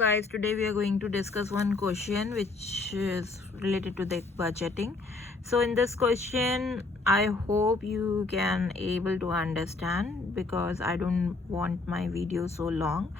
Guys, today we are going to discuss one question which is related to the budgeting. So in this question, I hope you can able to understand, because I don't want my video so long.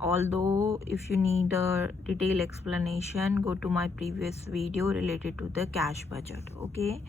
Although if you need a detailed explanation, go to my previous video related to the cash budget. Okay,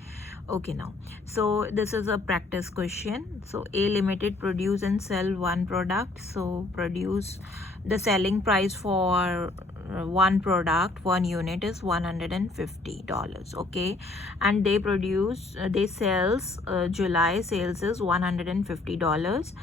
now, so this is a practice question. So A Limited produce and sell one product. So produce, the selling price for one product, one unit is $150. Okay, and they produce, they sells, July sales is $150,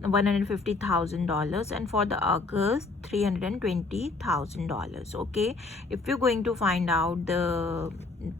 $150,000, and for the August $320,000. Okay, if you're going to find out the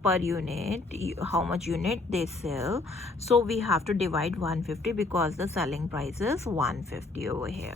per unit how much unit they sell, so we have to divide 150 because the selling price is 150 over here.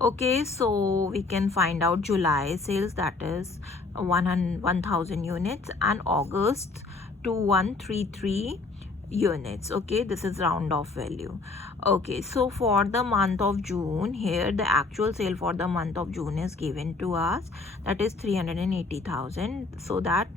Okay, so we can find out July sales, that is 1,000 units, and August 2133 units. Okay, this is round off value. Okay, so for the month of June, here the actual sale for the month of June is given to us, that is 380,000. So that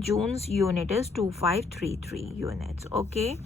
June's unit is 2533 units. Okay,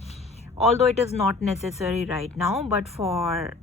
although it is not necessary right now, but for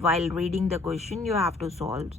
while reading the question you have to solve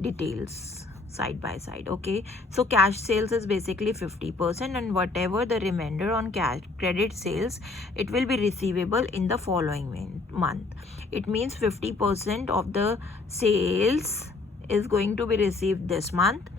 details side by side. Okay, so cash sales is basically 50%, and whatever the remainder on cash credit sales, it will be receivable in the following month. It means 50% of the sales is going to be received this month,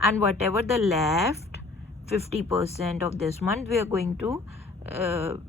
and whatever the left 50% of this month we are going to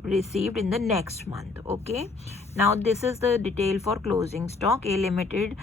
received in the next month. Okay, now this is the detail for closing stock. A Limited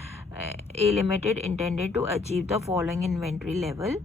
intended to achieve the following inventory level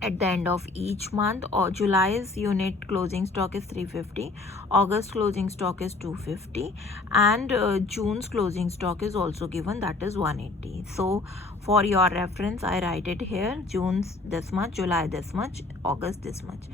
at the end of each month. Or July's unit closing stock is 350, August closing stock is 250, and June's closing stock is also given, that is 180. So for your reference I write it here: June's this much, July this much, August this much.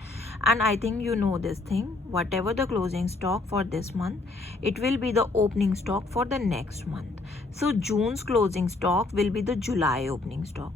And I think you know this thing, whatever the closing stock for this month, it will be the opening stock for the next month. So June's closing stock will be the July opening stock.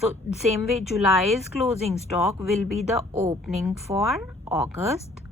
So same way, July's closing stock will be the opening for August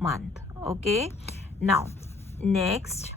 month. Okay, now next,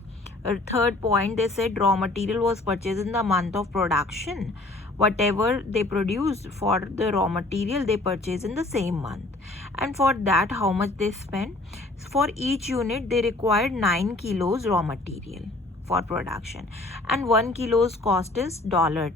third point, they said raw material was purchased in the month of production. Whatever they produce for the raw material, they purchase in the same month. And for that, how much they spend? For each unit they required 9 kilos raw material for production, and 1 kilo's cost is $10,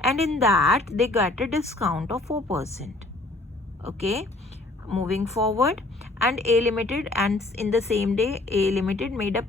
and in that they got a discount of 4%. Okay, moving forward, and A Limited, and in the same day A Limited made a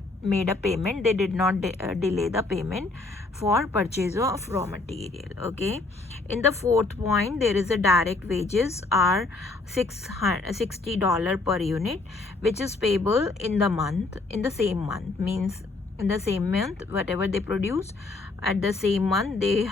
payment. They did not delay the payment for purchase of raw material. Okay, in the fourth point, there is a direct wages are $60 per unit, which is payable in the month, in the same month, means in the same month whatever they produce at the same month, they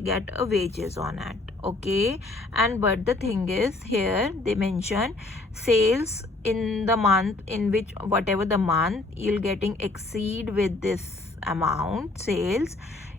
get a wages on it. Okay, and but the thing is, here they mention sales in the month in which whatever the month you'll getting exceed with this amount sales,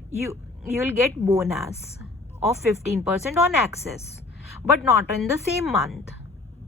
you'll get bonus of 15% on access, but not in the same month.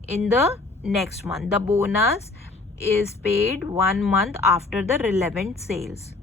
In the next month, the bonus is paid 1 month after the relevant sales.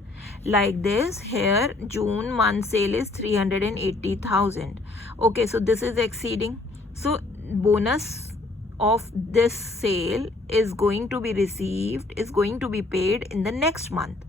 Like this, here June month sale is 380,000. Okay, so this is exceeding, so bonus of this sale is going to be received, is going to be paid in the next month,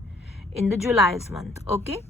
in the July's month. Okay,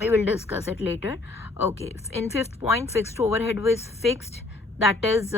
we will discuss it later. Okay, in fifth point, fixed overhead was fixed, that is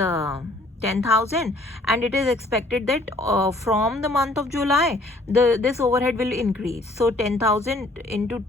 10,000, and it is expected that from the month of July this overhead will increase. So 10,000 into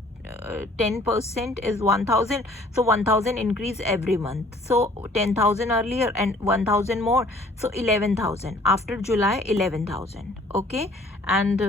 10% is 1,000, so 1,000 increase every month. So 10,000 earlier and 1,000 more, so 11,000 after July, 11,000. Okay, and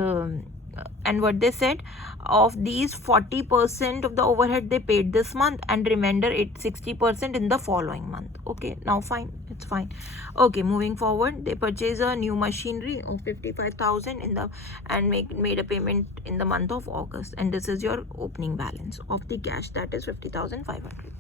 what they said, of these 40% of the overhead they paid this month, and remainder 60% in the following month. Okay, now fine, that's fine. Okay, moving forward, they purchase a new machinery of 55,000 in the and made a payment in the month of August, and this is your opening balance of the cash, that is 50,500.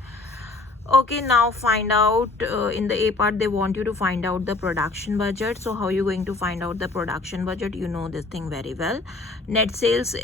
Okay, now find out in the A part they want you to find out the production budget. So how are you going to find out the production budget? You know this thing very well. Net sales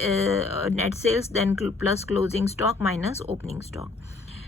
then plus closing stock minus opening stock.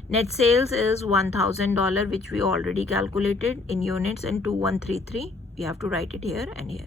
Net sales is $1,000, which we already calculated in units, and 2133. We have to write it here and here.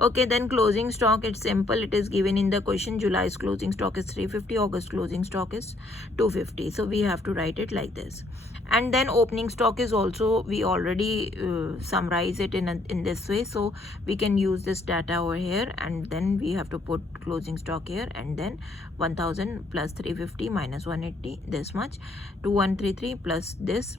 Okay, then closing stock, it's simple. It is given in the question. July's closing stock is 350. August closing stock is 250. So we have to write it like this. And then opening stock is also, we already summarize it in this way, so we can use this data over here, and then we have to put closing stock here, and then 1000 plus 350 minus 180, this much, 2133 plus this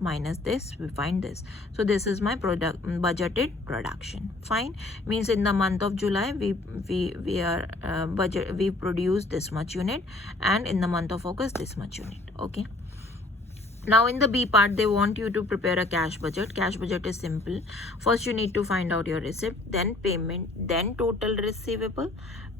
minus this, we find this. So this is my budgeted production. Fine, means in the month of July we produce this much unit, and in the month of August this much unit. Okay, now in the B part they want you to prepare a cash budget. Cash budget is simple. First you need to find out your receipt, then payment, then total receivable.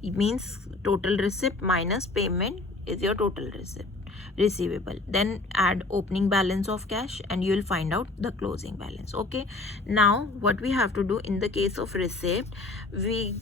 It means total receipt minus payment is your total receivable. Then add opening balance of cash and you will find out the closing balance. Okay, now what we have to do in the case of receipt, we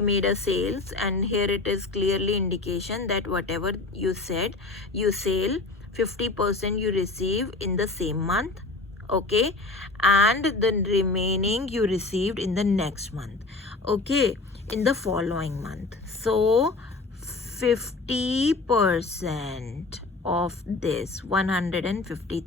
made a sales, and here it is clearly indication that whatever you said you sell, 50% you receive in the same month, okay, and the remaining you received in the next month, okay, in the following month. So 50% of this $150,000,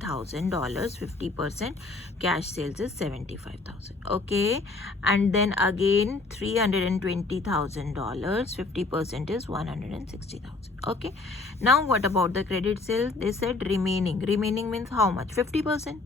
50% cash sales is 75,000. Okay, and then again $320,000, 50% is 160,000. Okay, now what about the credit sales? They said remaining means how much? 50%.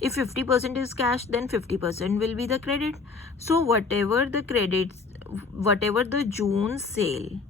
If 50% is cash, then 50% will be the credit. So whatever the credits, whatever the June sale,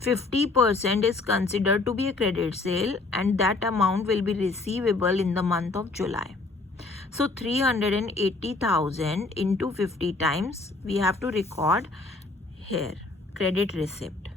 50% is considered to be a credit sale, and that amount will be receivable in the month of July. So 380,000 into 50 times we have to record here, credit receipt,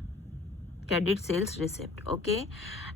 credit sales receipt. Okay,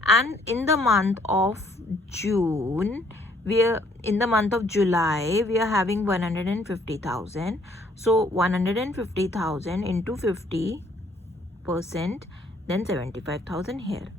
and in the month of June, in the month of July we are having 150,000. So 150,000 into 50%, then 75,000 here.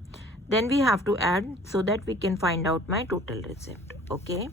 Then we have to add so that we can find out my total receipt. Okay,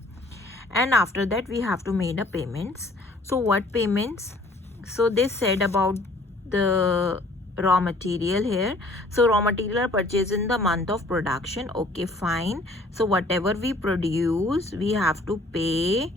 and after that we have to make the payments. So what payments? So they said about the raw material here. So raw material are purchased in the month of production. Okay, fine. So whatever we produce, we have to pay.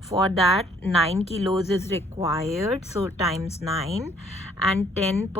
For that 9 kilos is required, so times 9, and 10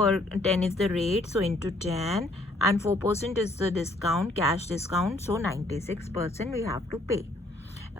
is the rate, so into 10, and 4% is the discount, cash discount, so 96% we have to pay.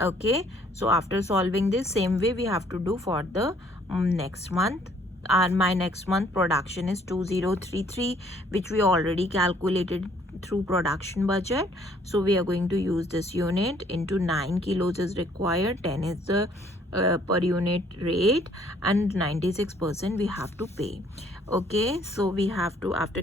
Okay, so after solving this, same way we have to do for the next month. My next month production is 2033, which we already calculated through production budget. So we are going to use this unit. Into 9 kilos is required, 10 is the per unit rate, and 96% we have to pay. Okay, so we have to, after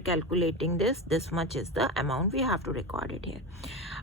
calculating this much is the amount we have to record it here.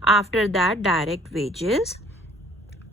After that, direct wages.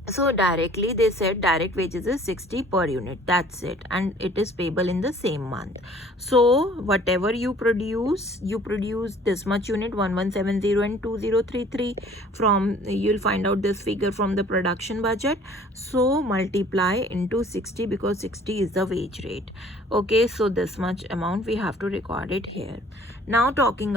So directly they said direct wages is 60 per unit, that's it, and it is payable in the same month. So whatever you produce this much unit, 1170 and 2033, from you'll find out this figure from the production budget. So multiply into 60, because 60 is the wage rate. Okay, so this much amount we have to record it here. Now talking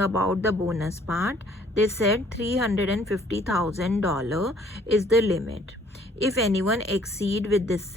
about the bonus part, they said $350,000 is the limit. If anyone exceed with this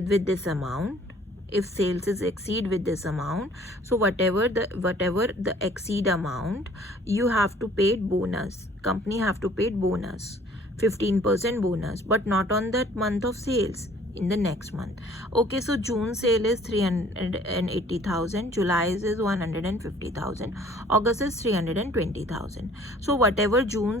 amount, if sales is exceed with this amount, so whatever the exceed amount, you have to pay bonus. Company have to pay bonus, 15% bonus, but not on that month of sales, in the next month. Okay, so June sale is 380,000, July is 150,000, August is 320,000. So whatever June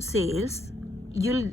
sales, you'll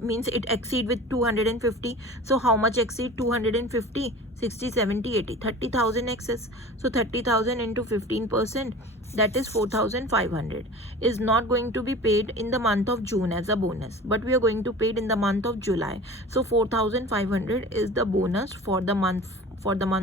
means it exceed with 250. So how much exceed 250? 60, 70, 80, 30,000 excess. So 30,000 into 15%, that is 4,500, is not going to be paid in the month of June as a bonus, but we are going to pay it in the month of July. So 4,500 is the bonus for the month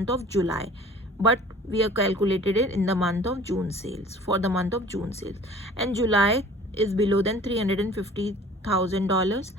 of July, but we are calculated it in the month of June sales, for the month of June sales, and July is below than $350,000,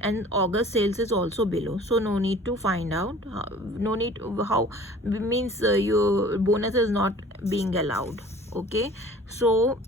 and August sales is also below, so no need to find out, no need how means your bonus is not being allowed. Okay, so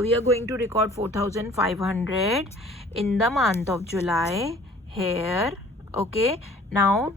we are going to record 4,500 in the month of July here. Okay, now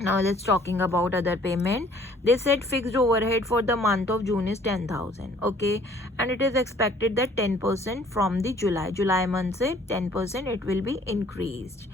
let's talking about other payment. They said fixed overhead for the month of June is 10,000. Okay, and it is expected that 10% from the July month se 10% it will be increased.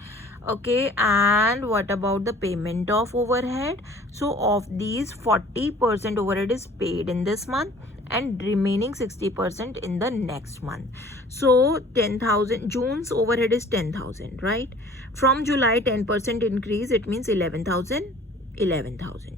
Okay, and what about the payment of overhead? So of these, 40% overhead is paid in this month and remaining 60% in the next month. So 10,000, June's overhead is 10,000, right? From July, 10% increase, it means 11,000.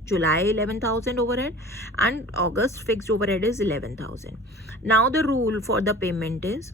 July 11,000 overhead, and August fixed overhead is 11,000. Now the rule for the payment is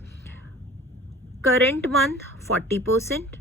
current month 40%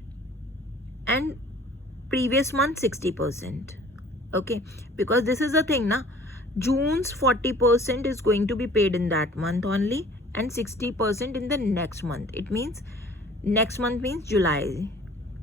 and previous month 60%. Okay, because this is the thing na, June's 40% is going to be paid in that month only, and 60% in the next month. It means next month means July.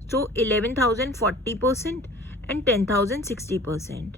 So 11,000 40% and 10,000 60%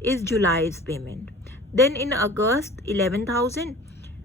is July's payment. Then in August 11,000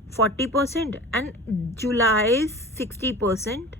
40% and July's 60%.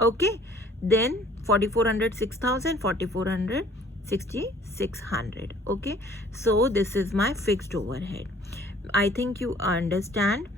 Okay, then 4,400 6,000, 4,400 6,600. Okay, so this is my fixed overhead. I think you understand.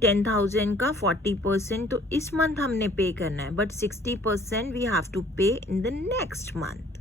10,000 का 40% तो इस month हमने पे करना है, but 60% we have to पे in the next month.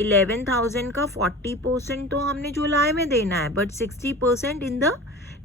11,000 का 40% तो हमने जुलाई में देना है, but 60% in the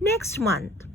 next month.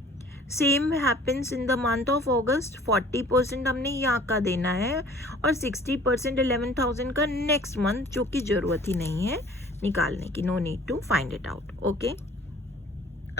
Same happens in the month of अगस्त. 40% हमने यहाँ का देना है और 60% 11,000 का नेक्स्ट मंथ, जो कि ज़रूरत ही नहीं है निकालने की. No need to find it out. Okay,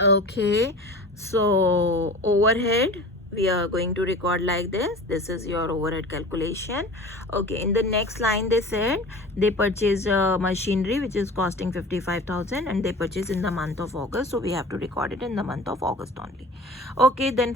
okay, so overhead we are going to record like this. This is your overhead calculation. Okay, in the next line they said they purchased machinery which is costing 55,000 and they purchased in the month of August, so we have to record it in the month of August only. Okay, then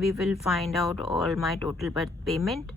we will find out all my total payment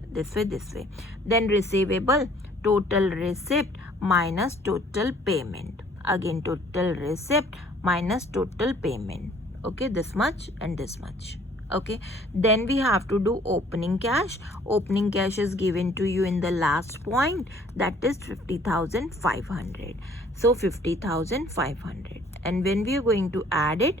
this way. Then receivable, total receipt minus total payment. Again, total receipt minus total payment. Okay, this much and this much. Okay, then we have to do opening cash. Opening cash is given to you in the last point, that is 50,500. So 50,500, and when we are going to add it,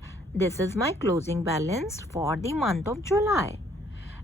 this is my closing balance for the month of July.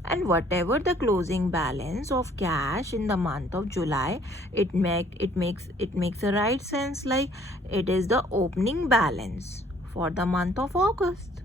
And whatever the closing balance of cash in the month of July, it makes a right sense, like it is the opening balance for the month of August.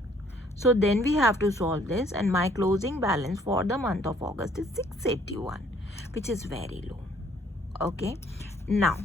So then we have to solve this, and my closing balance for the month of August is 681, which is very low. Okay, now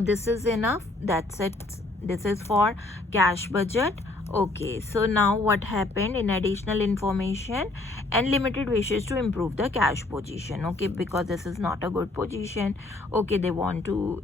this is enough. That's it. This is for cash budget. Okay, so now what happened in additional information, Unlimited wishes to improve the cash position. Okay, because this is not a good position. Okay, they want to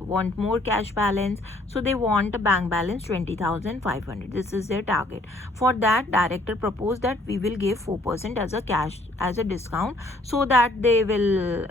want more cash balance, so they want a bank balance 20,500. This is their target. For that, director proposed that we will give 4% as a discount, so that they will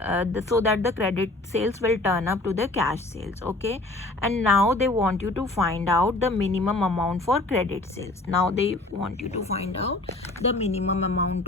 so that the credit sales will turn up to the cash sales. Okay, and now they want you to find out the minimum amount for credit sales. Now they want you to find out the minimum amount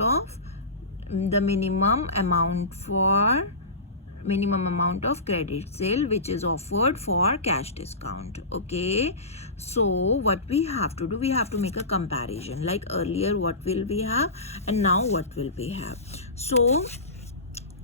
of credit sale which is offered for cash discount. Okay, so what we have to do, we have to make a comparison, like earlier what will we have and now what will we have. So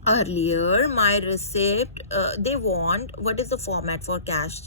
earlier my receipt, they want what is the format for cash.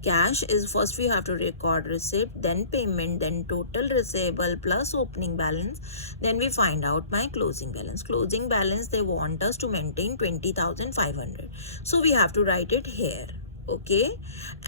Cash is first we have to record receipt, then payment, then total receivable plus opening balance, then we find out my closing balance. Closing balance they want us to maintain 20,500, so we have to write it here. Okay,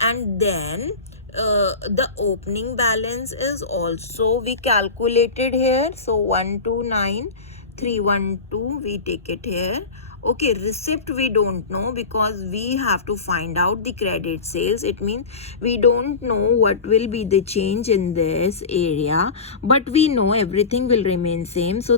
and then the opening balance is also we calculated here, so 129,312 we take it here. Okay, receipt we don't know because we have to find out the credit sales. It means we don't know what will be the change in this area, but we know everything will remain same. So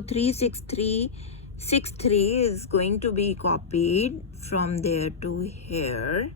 36363 is going to be copied from there to here.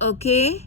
Okay,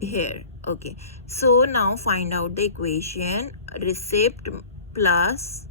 here. Okay, so now find out the equation. Receipt plus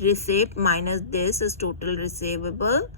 receipt minus this is total receivable,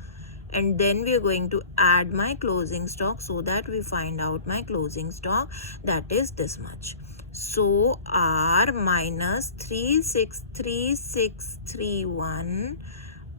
and then we are going to add my closing stock so that we find out my closing stock, that is this much. So R minus 363,631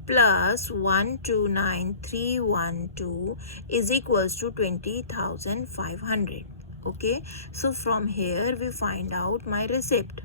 plus 129,312 is equals to 20,500. Okay, so from here we find out my receipt,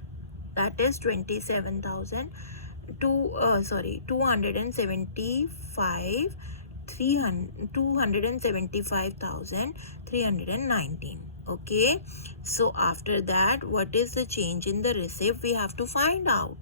that is 275,319. Okay, so after that what is the change in the receipt we have to find out.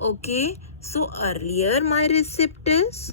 Okay, so earlier my receipt is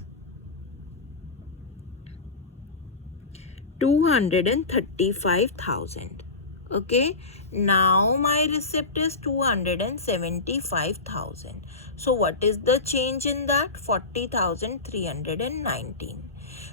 235,000. Okay, now my receipt is 275,000. So what is the change in that? 40,319.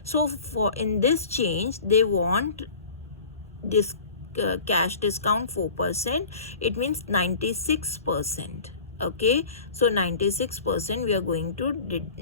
So for in this change they want this cash discount 4%. It means 96%. Okay, so 96% we are going to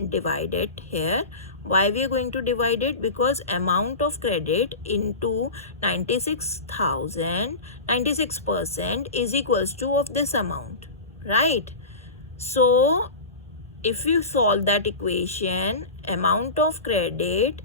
divide it here. Why we are going to divide it? Because amount of credit into 96,000, 96% is equals to of this amount, right? So if you solve that equation, amount of credit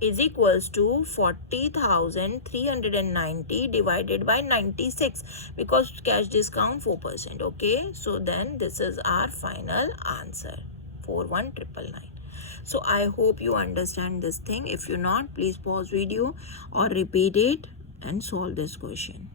is equals to 40,390 divided by 96, because cash discount 4%. Okay, so then this is our final answer, 41999. So I hope you understand this thing. If you not, please pause video or repeat it and solve this question.